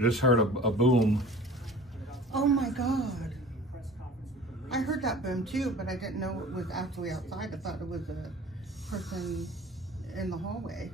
I just heard a boom. Oh my God. I heard that boom too, but I didn't know it was actually outside. I thought it was a person in the hallway.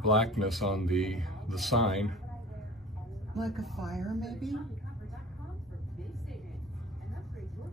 Blackness on the sign. Like a fire, maybe?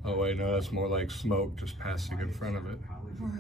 Oh wait, no, that's more like smoke just passing in front of it. Right.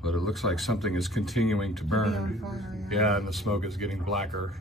But it looks like something is continuing to burn. On fire, Yeah, and the smoke is getting blacker.